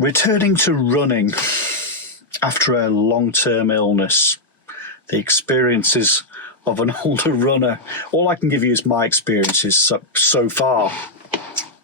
Returning to running after a long-term illness, the experiences of an older runner. All I can give you is my experiences so far.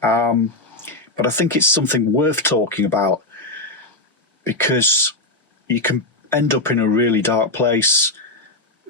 But I think it's something worth talking about because you can end up in a really dark place,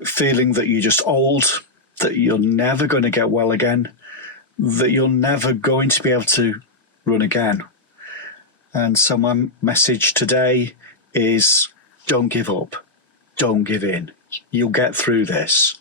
feeling that you're just old, that you're never going to get well again, that you're never going to be able to run again. And so my message today is don't give up, don't give in. You'll get through this.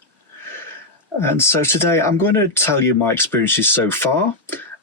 And so today I'm going to tell you my experiences so far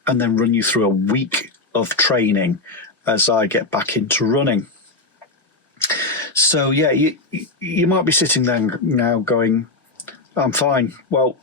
and then run you through a week of training as I get back into running. So yeah, you might be sitting there now going, I'm fine. Well,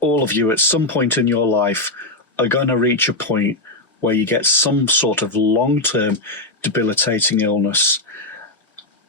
all of you at some point in your life are going to reach a point where you get some sort of long-term debilitating illness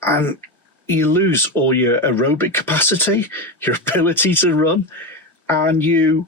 and you lose all your aerobic capacity, your ability to run, and you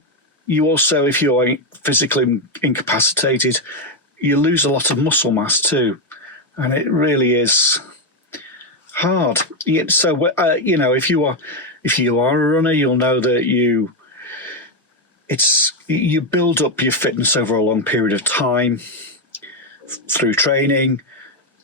also, if you're physically incapacitated, you lose a lot of muscle mass too, and it really is hard. So if you are a runner, you'll know that you build up your fitness over a long period of time through training,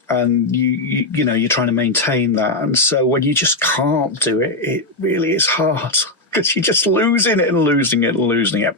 and you're trying to maintain that. And so when you just can't do it, it really is hard because you're just losing it and losing it and losing it.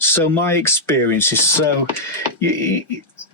So my experiences.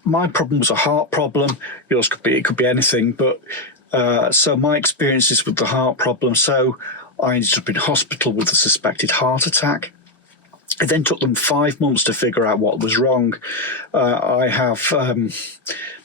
My problem was a heart problem. Yours could be anything, but so my experiences with the heart problem. So I ended up in hospital with a suspected heart attack. It then took them 5 months to figure out what was wrong. I have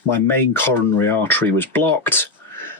my main coronary artery was blocked,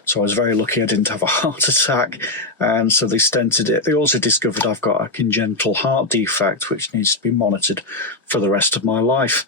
so I was very lucky I didn't have a heart attack, and so they stented it. They also discovered I've got a congenital heart defect, which needs to be monitored for the rest of my life.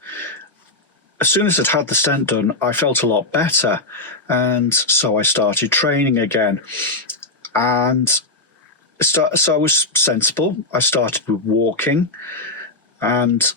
As soon as I'd had the stent done, I felt a lot better, and so I started training again. And so I was sensible. I started with walking and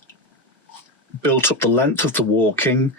built up the length of the walking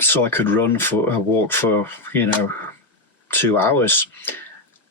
so I could walk for 2 hours.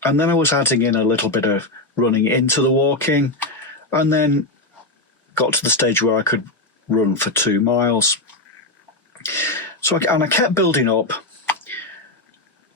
And then I was adding in a little bit of running into the walking, and then got to the stage where I could run for 2 miles. So I kept building up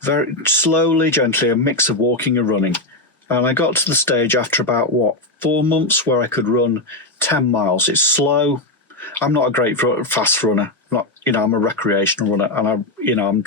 very slowly, gently, a mix of walking and running. And I got to the stage after about 4 months where I could run 10 miles. It's slow. I'm not a great fast runner. I'm a recreational runner, and I'm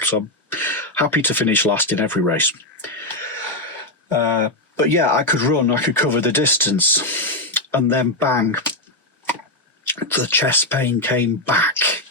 happy to finish last in every race. But yeah, I could run. I could cover the distance, and then bang, the chest pain came back,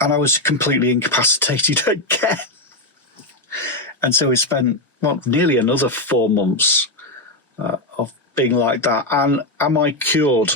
and I was completely incapacitated again. And so we spent nearly another 4 months of being like that. And am I cured?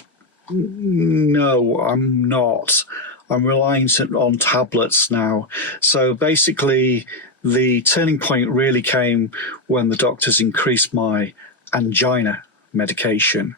No, I'm not. I'm reliant on tablets now. So basically, the turning point really came when the doctors increased my angina medication.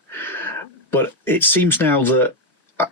But it seems now that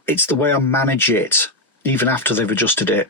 it's the way I manage it, even after they've adjusted it.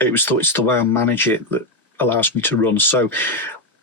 It's the way I manage it that allows me to run. So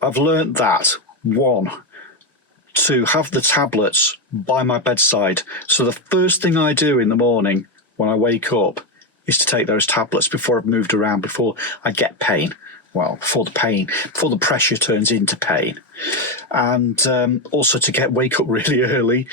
I've learned that, one, to have the tablets by my bedside. So the first thing I do in the morning when I wake up is to take those tablets before I've moved around, before I get pain. Well, before the pressure turns into pain. And also to wake up really early,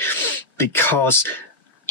because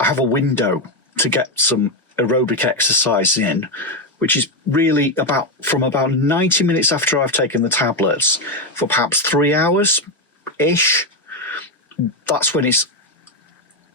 I have a window to get some aerobic exercise in, which is really from about 90 minutes after I've taken the tablets for perhaps 3 hours-ish. That's when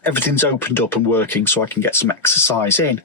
everything's opened up and working, so I can get some exercise in.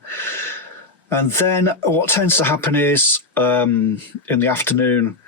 And then what tends to happen is in the afternoon,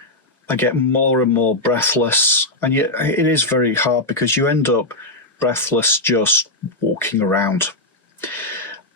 I get more and more breathless. And it is very hard because you end up breathless just walking around.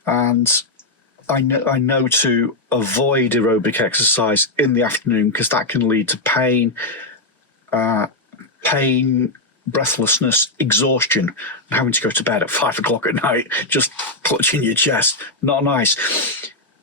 And I know to avoid aerobic exercise in the afternoon because that can lead to pain, breathlessness, exhaustion, and having to go to bed at 5 o'clock at night, just clutching your chest. Not nice.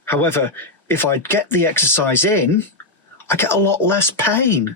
However, if I get the exercise in, I get a lot less pain.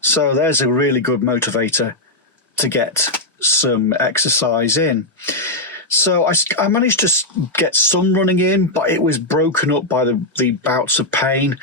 So there's a really good motivator to get some exercise in. So I managed to get some running in, but it was broken up by the bouts of pain.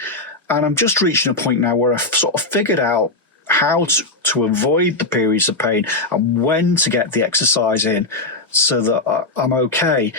And I'm just reaching a point now where I've sort of figured out how to avoid the periods of pain and when to get the exercise in so that I'm okay,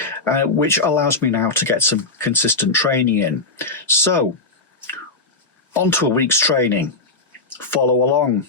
which allows me now to get some consistent training in. So, on to a week's training. Follow along.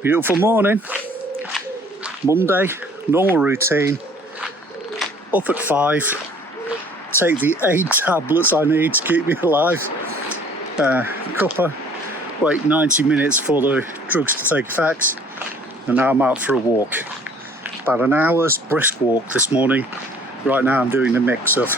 Beautiful morning, Monday, normal routine, up at 5, take the 8 tablets I need to keep me alive, cuppa, wait 90 minutes for the drugs to take effect, and now I'm out for a walk. About an hour's brisk walk this morning. Right now I'm doing a mix of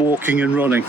walking and running.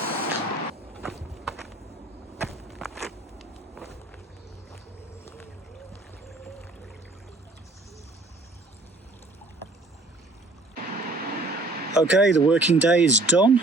Okay, the working day is done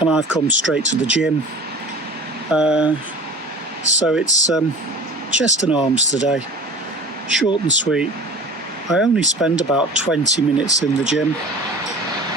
and I've come straight to the gym. So it's chest and arms today, short and sweet. I only spend about 20 minutes in the gym,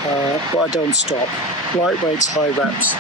but I don't stop. Light weights, high reps.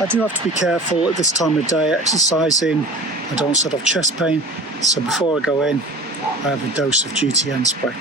I do have to be careful at this time of day exercising. I don't set off chest pain, so before I go in, I have a dose of GTN spray.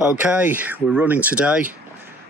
Okay, we're running today,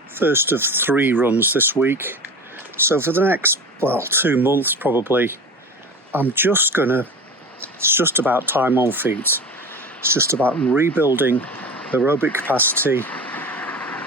first of 3 runs this week. So for the next, 2 months probably, it's just about time on feet. It's just about rebuilding aerobic capacity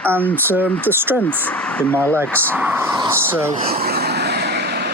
and the strength in my legs. So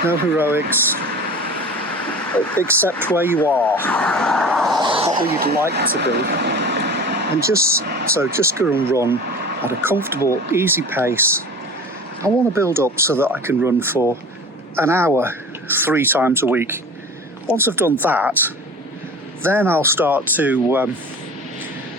no heroics, except where you are, not where you'd like to be. And just go and run at a comfortable, easy pace. I want to build up so that I can run for an hour 3 times a week. Once I've done that, then I'll start to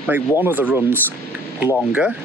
make one of the runs longer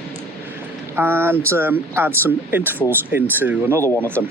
and add some intervals into another one of them.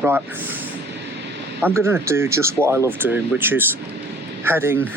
Right, I'm going to do just what I love doing, which is heading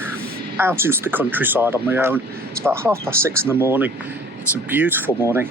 out into the countryside on my own. It's about 6:30 in the morning. It's a beautiful morning.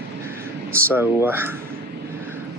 So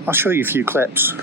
I'll show you a few clips.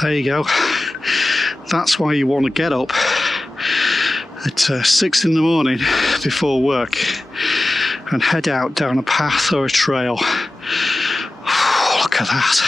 There you go. That's why you want to get up at 6 in the morning before work and head out down a path or a trail. Look at that.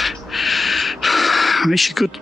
Makes you good.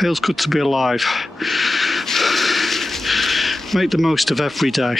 Feels good to be alive. Make the most of every day.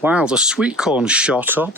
Wow, the sweet corn's shot up.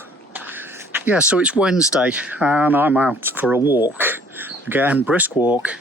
Yeah, so it's Wednesday and I'm out for a walk. Again, brisk walk.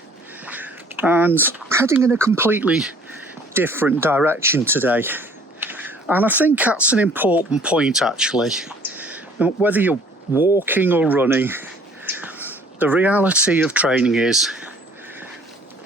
And heading in a completely different direction today. And I think that's an important point actually. Whether you're walking or running, the reality of training is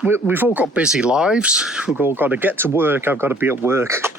we've all got busy lives. We've all got to get to work. I've got to be at work.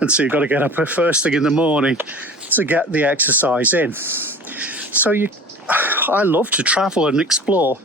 And so you've got to get up first thing in the morning to get the exercise in. So I love to travel and explore,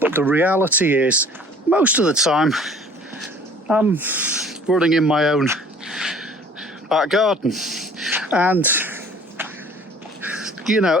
but the reality is most of the time I'm running in my own back garden. And you know,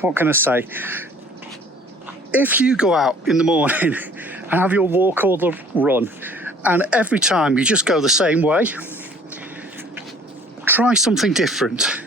what can I say? If you go out in the morning and have your walk or the run, and every time you just go the same way, try something different.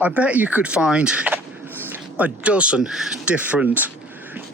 I bet you could find a dozen different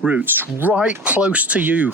routes right close to you.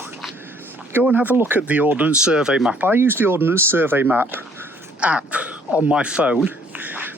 Go and have a look at the Ordnance Survey map. I use the Ordnance Survey map app on my phone,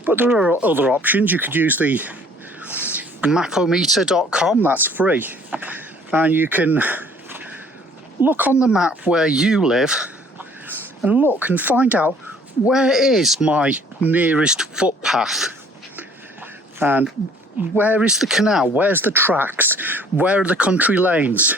but there are other options. You could use the mapometer.com, that's free. And you can look on the map where you live and look and find out where is my nearest footpath and where is the canal, where's the tracks, where are the country lanes,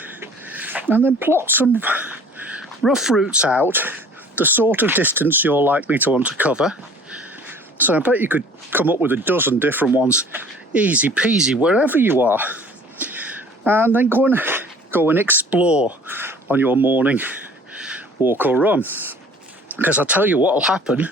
and then plot some rough routes out, the sort of distance you're likely to want to cover. So I bet you could come up with a dozen different ones, easy peasy, wherever you are. And then go and explore on your morning walk or run. Because I'll tell you what will happen.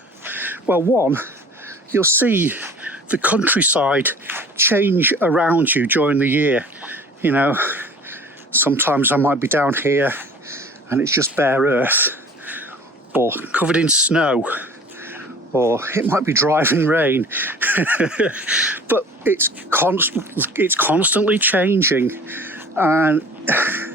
Well, one, you'll see the countryside change around you during the year. You know, sometimes I might be down here and it's just bare earth, or covered in snow, or it might be driving rain. But it's constantly changing, and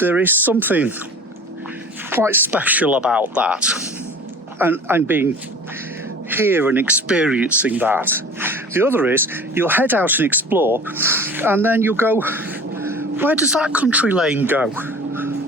there is something quite special about that, and being here and experiencing that. The other is you'll head out and explore, and then you'll go, where does that country lane go?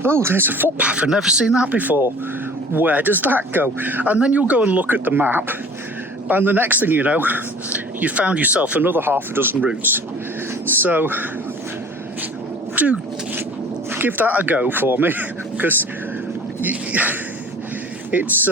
Oh, there's a footpath, I've never seen that before. Where does that go? And then you'll go and look at the map, and the next thing you know, you found yourself another half a dozen routes. So do give that a go for me, because it's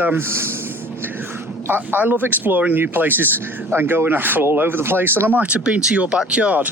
I love exploring new places and going off all over the place, and I might have been to your backyard,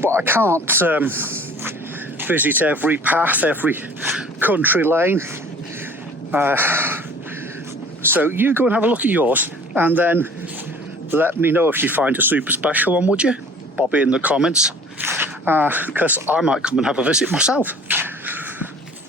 but I can't visit every path, every country lane. So you go and have a look at yours, and then let me know if you find a super special one, would you? Bob it in the comments, because I might come and have a visit myself.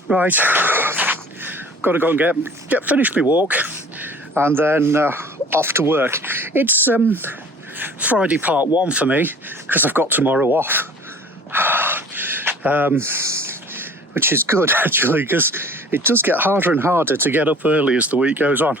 Right, got to go and get finished my walk, and then off to work. It's Friday part one for me, because I've got tomorrow off. Which is good actually, because it does get harder and harder to get up early as the week goes on,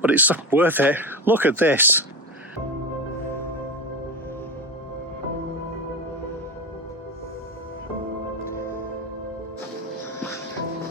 but it's worth it. Look at this.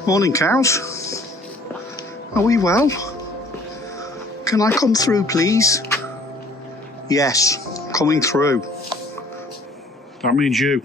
Morning, cows. Are we well? Can I come through, please? Yes, coming through. That means you.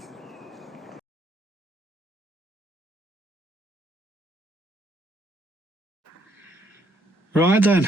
Right then,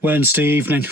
Wednesday evening.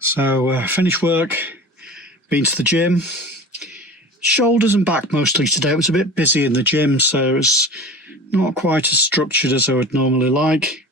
So finished work, been to the gym. Shoulders and back mostly today. It was a bit busy in the gym, so it's not quite as structured as I would normally like.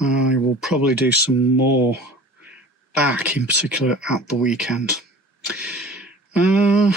I will probably do some more back in particular at the weekend. And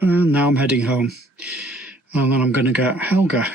now I'm heading home, and then I'm going to get Helga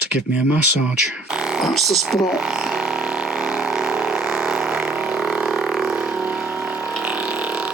to give me a massage. That's the spot.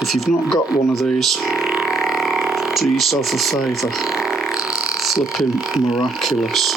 If you've not got one of these, do yourself a favour. Flipping miraculous.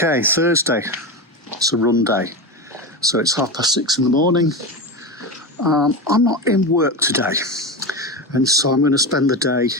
Okay, Thursday, it's a run day, so it's 6:30 in the morning. I'm not in work today, and so I'm going to spend the day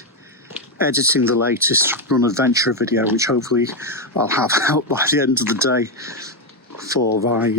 editing the latest run adventure video, which hopefully I'll have out by the end of the day for my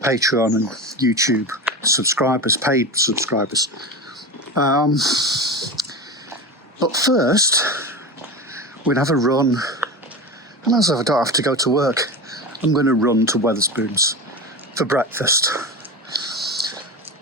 Patreon and YouTube subscribers, paid subscribers. But first, we'll have a run, and as I don't have to go to work, I'm going to run to Wetherspoons for breakfast.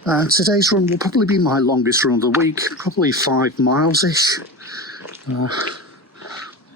Today's run will probably be my longest run of the week, probably 5 miles-ish,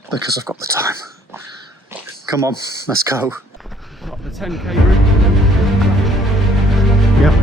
because I've got the time. Come on, let's go. Got the 10k route. Yep.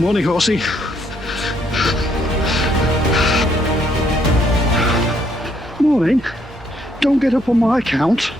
Morning, horsey. Morning. Don't get up on my account.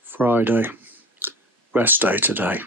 Friday. Rest day today.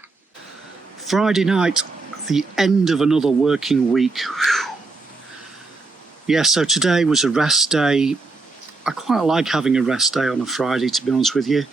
Friday night, the end of another working week. Whew. Yeah, so today was a rest day. I quite like having a rest day on a Friday, to be honest with you.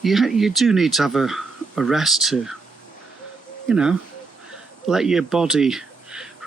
You do need to have a rest to, let your body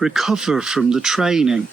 recover from the training.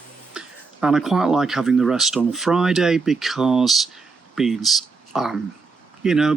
And I quite like having the rest on a Friday because it means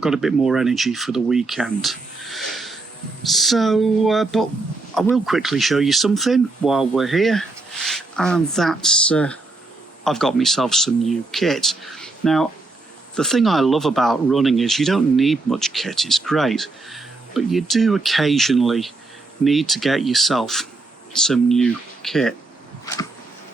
got a bit more energy for the weekend. So, but I will quickly show you something while we're here, and that's I've got myself some new kit. Now, the thing I love about running is you don't need much kit, it's great, but you do occasionally need to get yourself some new kit.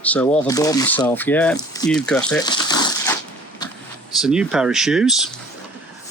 So what have I bought myself? Yeah, you've got it. It's a new pair of shoes.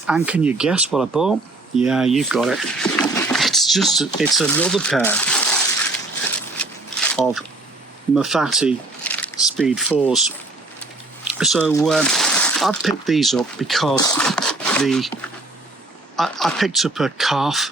And can you guess what I bought? Yeah, you've got it. It's another pair of Mafate Speed 4s. So I've picked these up because I picked up a calf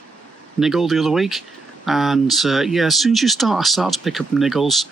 niggle the other week, and as soon as I start to pick up niggles,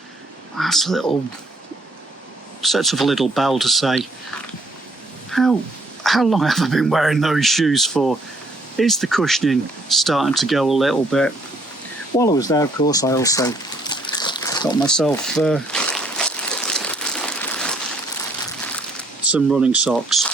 that's sets off a little bell to say, how long have I been wearing those shoes for? Is the cushioning starting to go a little bit? While I was there, of course, I also got myself some running socks,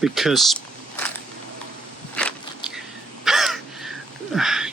because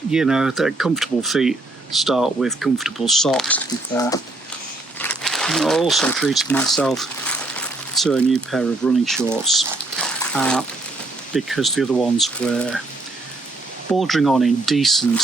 they're comfortable feet start with comfortable socks, to be fair. And I also treated myself to a new pair of running shorts, because the other ones were bordering on indecent,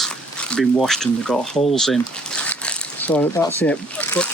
been washed and they've got holes in. So that's it. But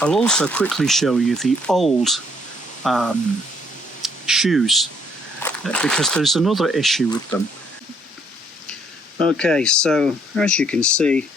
I'll also quickly show you the old shoes, because there's another issue with them. Okay, so as you can see,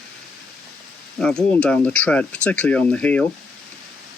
I've worn down the tread, particularly on the heel.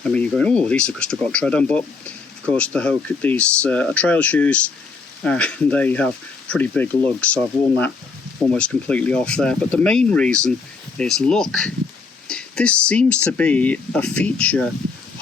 I mean, you're going, oh, these have still got tread on, but of course the Hoka, these are trail shoes, and they have pretty big lugs, so I've worn that almost completely off there. But the main reason is, look, this seems to be a feature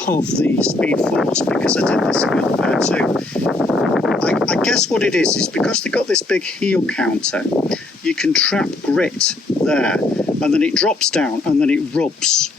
of the Speed 4s, because I did this in the other pair too. I guess what it is because they've got this big heel counter, you can trap grit there, and then it drops down and then it rubs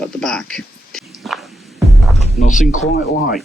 at the back. Nothing quite like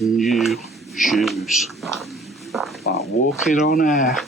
new shoes, like walking on air.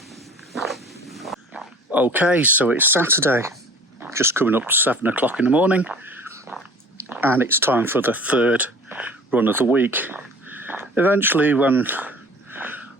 Okay, so it's Saturday, just coming up to 7 o'clock in the morning, and it's time for the third run of the week. Eventually, when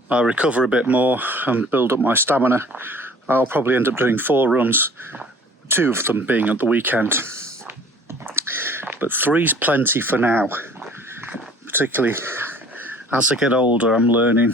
I recover a bit more and build up my stamina, I'll probably end up doing 4 runs, 2 of them being at the weekend. But 3's plenty for now, particularly as I get older. I'm learning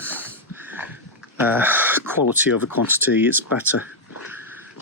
quality over quantity. It's better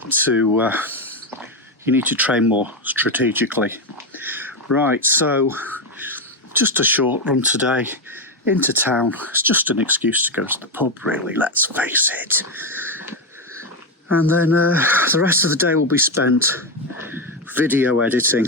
to, you need to train more strategically. Right, so just a short run today into town. It's just an excuse to go to the pub, really, let's face it. And then the rest of the day will be spent video editing.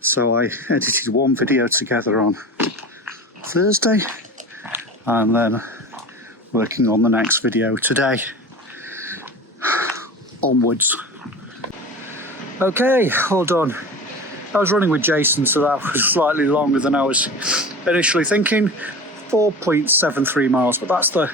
So I edited 1 video together on Thursday, and then working on the next video today. Onwards. Okay, all done. I was running with Jason, so that was slightly longer than I was initially thinking. 4.73 miles, but that's the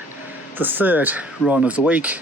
third run of the week.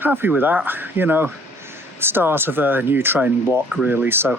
Happy with that, you know, start of a new training block really. So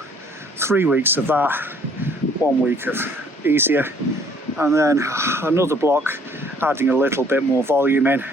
3 weeks of that, 1 week of easier, and then another block adding a little bit more volume in.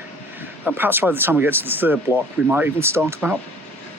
And perhaps by the time we get to the third block, we might even start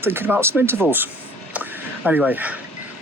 thinking about some intervals. Anyway,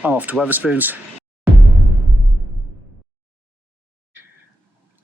I'm off to Wetherspoons.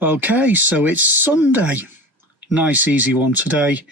Okay, so it's Sunday. Nice easy one today.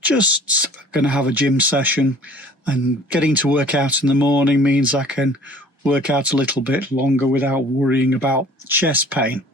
Just going to have a gym session, and getting to work out in the morning means I can work out a little bit longer without worrying about chest pain.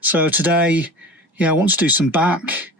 So today, yeah, I want to do some back,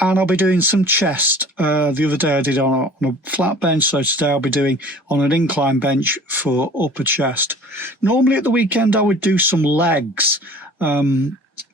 and I'll be doing some chest. The other day I did on a flat bench, so today I'll be doing on an incline bench for upper chest. Normally at the weekend I would do some legs,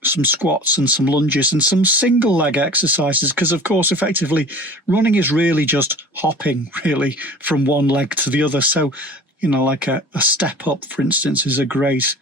some squats and some lunges and some single leg exercises, because of course effectively running is really just hopping really from one leg to the other. So, you know, like a step up, for instance, is a great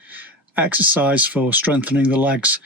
exercise for strengthening the legs.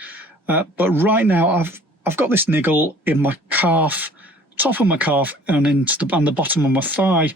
But right now I've got this niggle in my calf, top of my calf, and into the bottom of my thigh,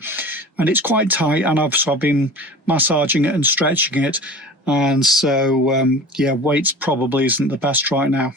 and it's quite tight, and I've been massaging it and stretching it. And so, yeah, weights probably isn't the best right now.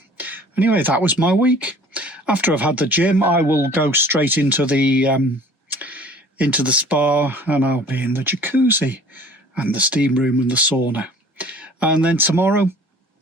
Anyway, that was my week. After I've had the gym, I will go straight into the spa, and I'll be in the jacuzzi and the steam room and the sauna. And then tomorrow,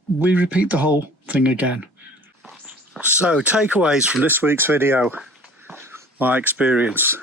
we repeat the whole thing again. So, takeaways from this week's video, my experience.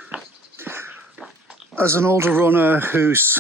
As an older runner who's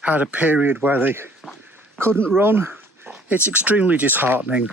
had a period where they couldn't run, it's extremely disheartening,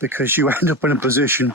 because you end up in a position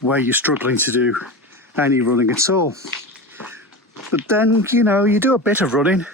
where you're struggling to do any running at all. But then, you know, you do a bit of running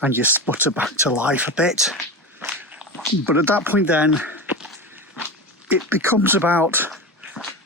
and you sputter back to life a bit. But at that point then, it becomes about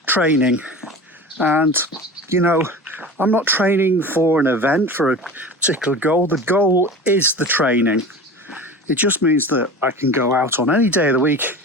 training. And, you know, I'm not training for an event, for a particular goal. The goal is the training. It just means that I can go out on any day of the week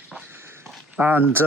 and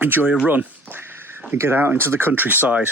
enjoy a run and get out into the countryside.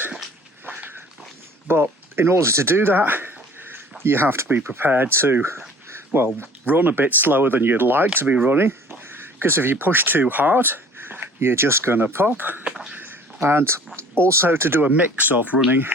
But in order to do that, you have to be prepared to, well, run a bit slower than you'd like to be running, because if you push too hard, you're just going to pop. And also to do a mix of running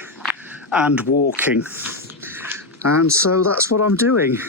and walking. And so that's what I'm doing.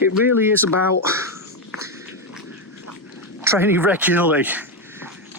It really is about training regularly.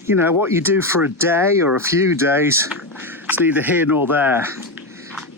You know, what you do for a day or a few days, it's neither here nor there.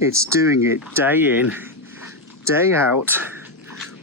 It's doing it day in, day out,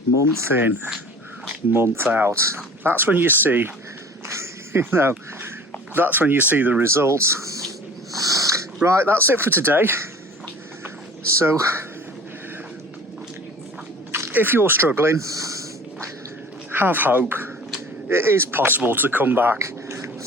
month in, month out. That's when you see, that's when you see the results. Right, that's it for today. So, if you're struggling, have hope. It is possible to come back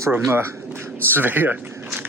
from a severe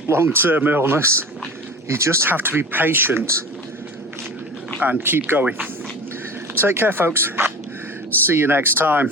long-term illness. You just have to be patient and keep going. Take care, folks. See you next time.